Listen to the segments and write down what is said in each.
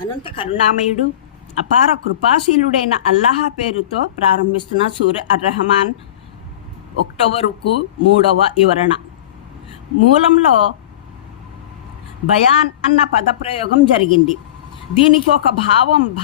అనంత కరుణామయుడు అపార కృపాశీలుడైన అల్లాహ్ పేరుతో ప్రారంభిస్తున్న సూర్య అర్-రెహమాన్ అక్టోబరుకు 3వ వివరణ. మూలంలో బయాన్ అన్న పదప్రయోగం జరిగింది. దీనికి ఒక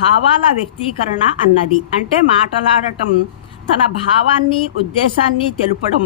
భావాల వ్యక్తీకరణ అన్నది. అంటే మాట్లాడటం, తన భావాన్ని ఉద్దేశాన్ని తెలుపడం.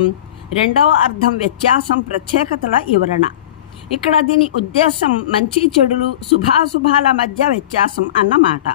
రెండవ అర్థం వ్యత్యాసం, ప్రత్యేకతల వివరణ. ఇక్కడ దీని ఉద్దేశం మంచి చెడులు, శుభాశుభాల మధ్య వ్యత్యాసం అన్నమాట.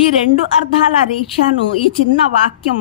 ఈ రెండు అర్థాల రీక్షను ఈ చిన్న వాక్యం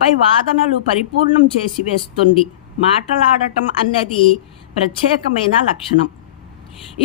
పై వాదనలు పరిపూర్ణం చేసి వేస్తుంది. మాట్లాడటం అన్నది ప్రత్యేకమైన లక్షణం.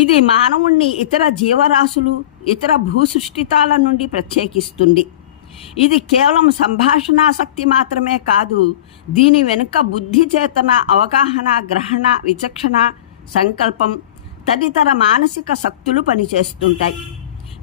ఇది మానవుణ్ణి ఇతర జీవరాశులు, ఇతర భూసృష్టితాల నుండి ప్రత్యేకిస్తుంది. ఇది కేవలం సంభాషణాశక్తి మాత్రమే కాదు, దీని వెనుక బుద్ధి, చేతన, అవగాహన, గ్రహణ, విచక్షణ, సంకల్పం తదితర మానసిక శక్తులు పనిచేస్తుంటాయి.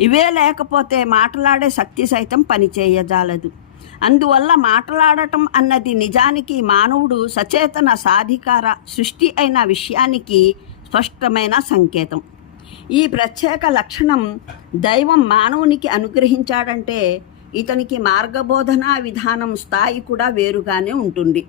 ఇవే లేకపోతే మాట్లాడే శక్తి సైతం పనిచేయజాలదు. అందువల్ల మాట్లాడటం అన్నది నిజానికి మానవుడు సచేతన సాధికార సృష్టి అయిన విషయానికి స్పష్టమైన సంకేతం. ఈ ప్రత్యేక లక్షణం దైవం మానవునికి అనుగ్రహించాడంటే ఇతనికి మార్గబోధనా విధానం స్థాయి కూడా వేరుగానే ఉంటుంది.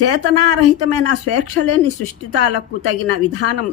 చేతనారహితమైన స్వేచ్ఛ లేని సృష్టితాలకు తగిన విధానం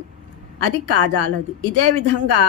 అది కాజాలదు. ఇదే విధంగా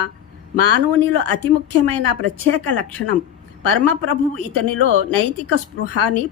మానవునిలో అతి ముఖ్యమైన ప్రత్యేక లక్షణం పరమప్రభువు ఇతనిలో నైతిక స్పృహాని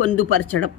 పొందుపరచడం.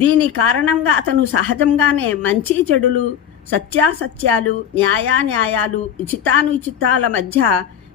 దీని కారణంగా అతను సహజంగానే మంచి చెడులు, సత్యాసత్యాలు, న్యాయాన్యాయాలు, ఉచితానుచితాల మధ్య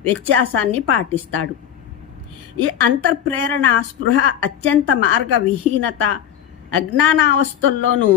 వ్యత్యాసాన్ని పాటిస్తాడు. ఈ అంతర్ప్రేరణ స్పృహ అత్యంత మార్గ విహీనత, అజ్ఞానావస్థల్లోనూ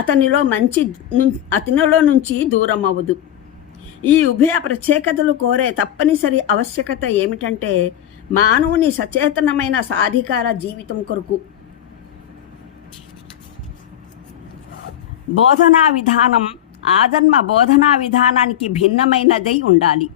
అతనిలో నుంచి దూరం అవ్వదు. ఈ ఉభయ ప్రత్యేకతలు కోరే తప్పనిసరి ఆవశ్యకత ఏమిటంటే మానవుని సచేతనమైన సాధికార జీవితం కొరకు బోధనా విధానం ఆజన్మ బోధనా విధానానికి భిన్నమైనదై ఉండాలి.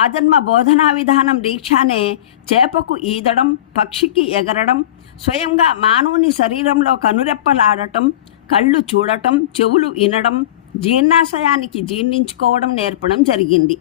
ఆజన్మ బోధనా విధానం దీక్షానే చేపకు ఈదడం, పక్షికి ఎగరడం, స్వయంగా మానవుని శరీరంలో కనురెప్పలాడటం, కళ్ళు చూడటం, చెవులు వినడం, జీర్ణాశయానికి జీర్ణించుకోవడం నేర్పడం జరిగింది.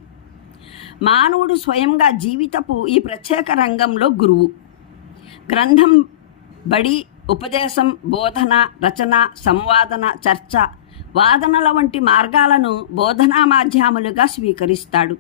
మానవుడు స్వయంగా జీవితపు ఈ ప్రత్యేక రంగంలో గురువు. గ్రంథం, బడి, ఉపదేశం, బోధన, రచన, సంవాదన, చర్చ, వాదనల వంటి మార్గాలను బోధనా మాధ్యములుగా స్వీకరిస్తాడు.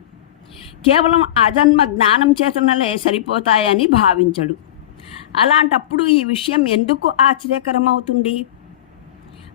కేవలం ఆజన్మ జ్ఞానం చేతనలే సరిపోతాయని భావించడు. అలాంటప్పుడు ఈ విషయం ఎందుకు ఆశ్చర్యకరమవుతుంది?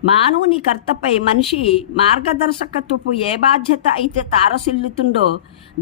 మానవుని కర్తపై మనిషి మార్గదర్శకత్వపు ఏ బాధ్యత అయితే తారసిల్లుతుందో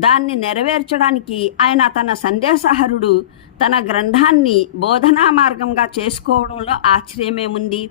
దాన్ని నెరవేర్చడానికి ఆయన తన సందేశహరుడు తన గ్రంథాన్ని బోధనా మార్గంగా చేసుకోవడంలో ఆశ్చర్యమేముంది?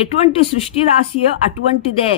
ఎటువంటి సృష్టి రాశియో అటువంటిదే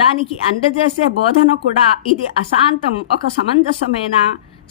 దానికి అందజేసే బోధన కూడా. ఇది అశాంతం, ఒక సమంజసమైన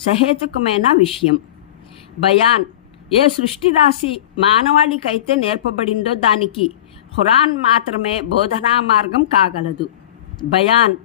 సహేతుకమైన విషయం. బయాన్ ఏ సృష్టి రాశి మానవాళికైతే నేర్పబడిందో దానికి ఖురాన్ మాత్రమే బోధనా మార్గం కాగలదు. బయాన్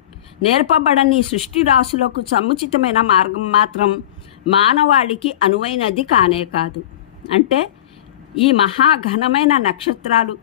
నేర్పబడని సృష్టి రాశులకు సముచితమైన మార్గం మాత్రం మానవాళికి అనువైనది కానే కాదు. అంటే ఈ మహాఘనమైన నక్షత్రాలు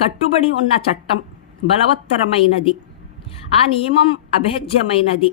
కట్టుబడి ఉన్న చట్టం బలవత్తరమైనది, ఆ నియమం అభేద్యమైనది.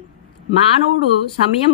మానవుడు సమయం,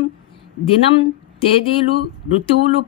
దినం, తేదీలు, ఋతువులు,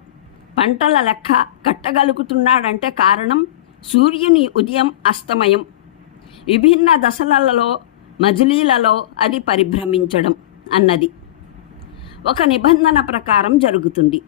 పంటల లెక్క కట్టగలుగుతున్నాడంటే కారణం సూర్యుని ఉదయం, అస్తమయం, విభిన్న దశలలో, మజిలీలలో అది పరిభ్రమించడం అన్నది ఒక నిబంధన ప్రకారం జరుగుతుంది.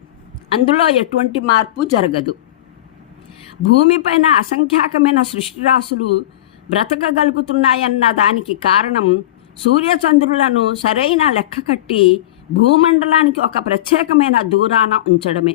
అందులో ఎటువంటి మార్పు జరగదు. భూమిపైన అసంఖ్యాకమైన సృష్టిరాశులు బ్రతకగలుగుతున్నాయన్న దానికి కారణం సూర్యచంద్రులను సరైన లెక్క కట్టి భూమండలానికి ఒక ప్రత్యేకమైన దూరాన ఉంచడమే.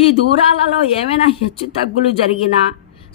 ఈ దూరాలలో ఏమైనా హెచ్చుతగ్గులు జరిగినా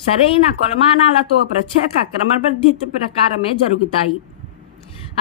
సరైన కొలమానాలతో ప్రత్యేక క్రమబద్ధత ప్రకారమే జరుగుతాయి.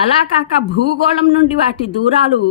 అలా కాక భూగోళం నుండి వాటి దూరాలు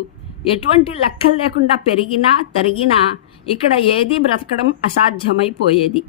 ఎటువంటి లెక్కలు లేకుండా పెరిగినా తరిగినా ఇక్కడ ఏదీ బ్రతకడం అసాధ్యమైపోయేది.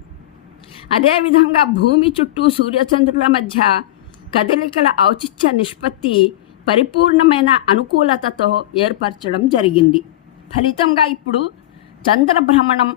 అదేవిధంగా భూమి చుట్టూ సూర్యచంద్రుల మధ్య కదలికల ఔచిత్య నిష్పత్తి పరిపూర్ణమైన అనుకూలతతో ఏర్పరచడం జరిగింది. ఫలితంగా ఇప్పుడు చంద్రభ్రమణం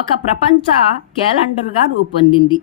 ఒక ప్రపంచ క్యాలెండర్గా రూపొందింది.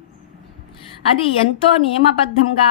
అది ఎంతో నియమబద్ధంగా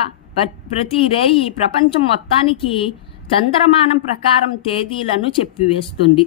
ప్రతి రేయి ప్రపంచం మొత్తానికి చంద్రమానం ప్రకారం తేదీలను చెప్పివేస్తుంది.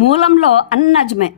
మూలంలో అన్నజ్మే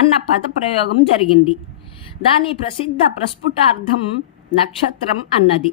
అన్న పద ప్రయోగం జరిగింది. దాని ప్రసిద్ధ ప్రస్ఫుటార్థం నక్షత్రం అన్నది.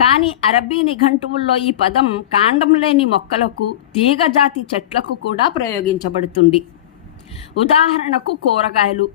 కానీ అరబ్బీ నిఘంటువుల్లో ఈ పదం కాండం లేని మొక్కలకు, తీగజాతి చెట్లకు కూడా ప్రయోగించబడుతుంది. ఉదాహరణకు కూరగాయలు,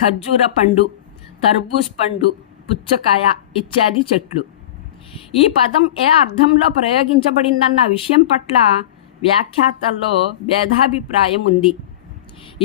ఖర్జూర పండు, తర్బూజ్ పండు, పుచ్చకాయ ఇత్యాది చెట్లు. ఈ పదం ఏ అర్థంలో ప్రయోగించబడిందన్న విషయం పట్ల వ్యాఖ్యాతల్లో భేదాభిప్రాయం ఉంది.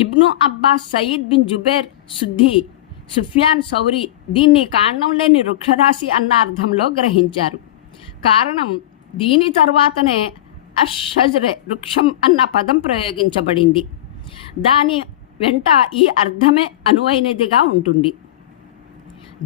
ఇబ్ను అబ్బాస్, సయీద్ బిన్ జుబేర్ సుద్ది, సుఫ్యాన్ సౌరి దీన్ని కాండం లేని వృక్షరాశి అన్న అర్థంలో గ్రహించారు. కారణం దీని తర్వాతనే అషజ్రే వృక్షం అన్న పదం ప్రయోగించబడింది. దాని వెంట ఈ అర్థమే అనువైనదిగా ఉంటుంది.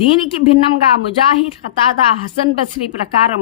దీనికి భిన్నంగా ముజాహిద్, ఖతాదా, హసన్ బస్రీ ప్రకారం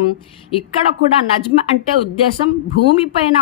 ఇక్కడ కూడా నజ్మ్ అంటే ఉద్దేశం భూమిపైని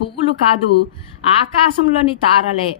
పువ్వులు కాదు, ఆకాశంలోని తారలే.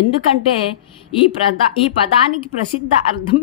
ఎందుకంటే ఈ పదానికి ప్రసిద్ధ అర్థం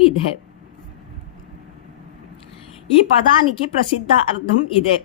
ఇదే.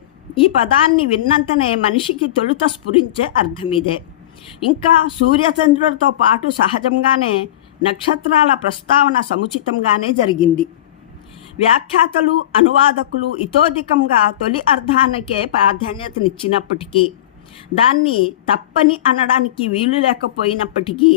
ఈ పదాన్ని విన్నంతనే మనిషికి తొలుత స్ఫురించే అర్థం ఇదే. ఇంకా సూర్యచంద్రులతో పాటు సహజంగానే నక్షత్రాల ప్రస్తావన సముచితంగానే జరిగింది. వ్యాఖ్యాతలు, అనువాదకులు ఇతోధికంగా తొలి అర్థానికే ప్రాధాన్యతనిచ్చినప్పటికీ, దాన్ని తప్పని అనడానికి వీలు లేకపోయినప్పటికీ,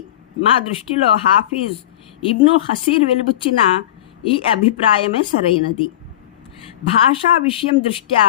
మా దృష్టిలో హాఫీజ్ ఇబ్ను హసీర్ వెలుబుచ్చిన ఈ అభిప్రాయమే సరైనది. భాషా విషయం దృష్ట్యా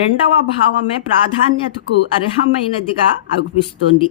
రెండవ భావమే ప్రాధాన్యతకు అర్హమైనదిగా అగుపిస్తోంది.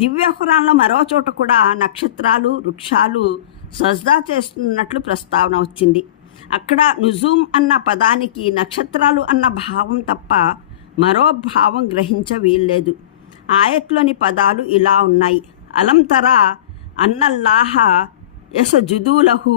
దివ్య ఖురాన్లో మరో చోట కూడా నక్షత్రాలు, వృక్షాలు సజ్దా చేస్తున్నట్లు ప్రస్తావన వచ్చింది. అక్కడ నుజూమ్ అన్న పదానికి నక్షత్రాలు అన్న భావం తప్ప మరో భావం గ్రహించ వీల్లేదు. ఆయత్లోని పదాలు ఇలా ఉన్నాయి: అలం తరా అన్నల్లాహ యసజుదూలహు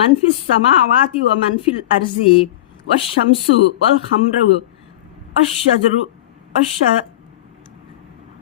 మన్ఫిస్ సమావాతి వ మన్ఫిల్ అర్జి వశంసు వల్ ఖమ్రు వషజరు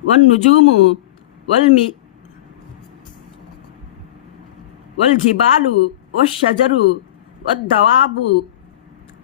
వన్నుజూము వల్ జిబాలు వషజరు వద్దవాబు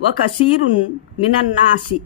వకసీరున్ మినన్నాసి.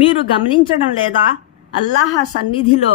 మీరు గమనించడం లేదా? అల్లాహ్ సన్నిధిలో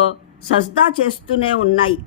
సజ్దా చేస్తూనే ఉన్నాయి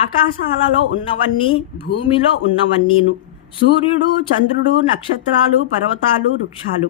ఆకాశాలలో ఉన్నవన్నీ, భూమిలో ఉన్నవన్నీను, సూర్యుడు, చంద్రుడు, నక్షత్రాలు, పర్వతాలు, వృక్షాలు,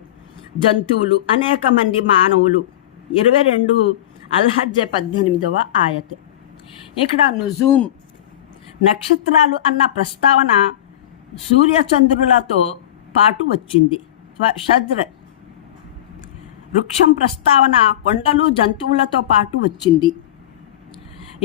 జంతువులు, అనేక మంది మానవులు. 22 అల్-హజ్జ్ 18వ ఆయత్. ఇక్కడ నుజూమ్ నక్షత్రాలు అన్న ప్రస్తావన సూర్యచంద్రులతో పాటు వచ్చింది. షజ్ర్ వృక్షం ప్రస్తావన కొండలు, జంతువులతో పాటు వచ్చింది.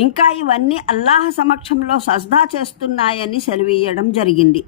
ఇంకా ఇవన్నీ అల్లాహ్ సమక్షంలో సజ్దా చేస్తున్నాయని సెలవీయడం జరిగింది.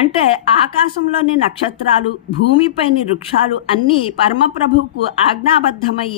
అంటే ఆకాశంలోని నక్షత్రాలు, భూమిపైని వృక్షాలు అన్నీ పరమప్రభువుకు ఆజ్ఞాబద్ధమై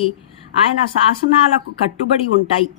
ఆయన శాసనాలకు కట్టుబడి ఉంటాయి.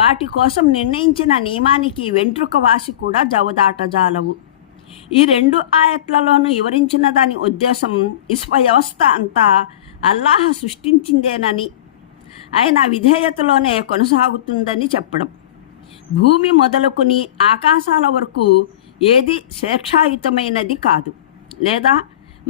వాటి కోసం నిర్ణయించిన నియమానికి వెంట్రుక వాసి కూడా జవదాటజాలవు. ఈ 2 ఆయత్లలోనూ వివరించిన దాని ఉద్దేశం విశ్వ వ్యవస్థ అంతా అల్లాహ్ సృష్టించిందేనని, ఆయన విధేయతలోనే కొనసాగుతుందని చెప్పడం. భూమి మొదలుకొని ఆకాశాల వరకు ఏది స్వేచ్ఛాయుతమైనది కాదు, లేదా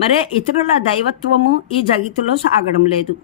మరే ఇతరుల దైవత్వము ఈ జగతిలో సాగడం లేదు.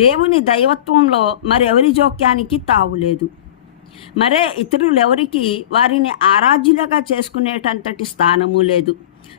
దేవుని దైవత్వంలో మరెవరి జోక్యానికి తావులేదు. మరే ఇతరులెవరికి వారిని ఆరాధ్యులుగా చేసుకునేటంతటి స్థానము లేదు.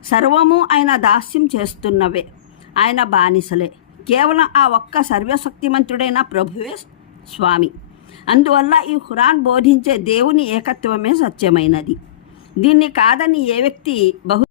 సర్వము ఆయన దాస్యం చేస్తున్నవే, ఆయన బానిసలే. కేవలం ఆ ఒక్క సర్వశక్తిమంతుడైన ప్రభువే స్వామి. అందువల్ల ఈ ఖురాన్ బోధించే దేవుని ఏకత్వమే సత్యమైనది. దీన్ని కాదని ఏ వ్యక్తి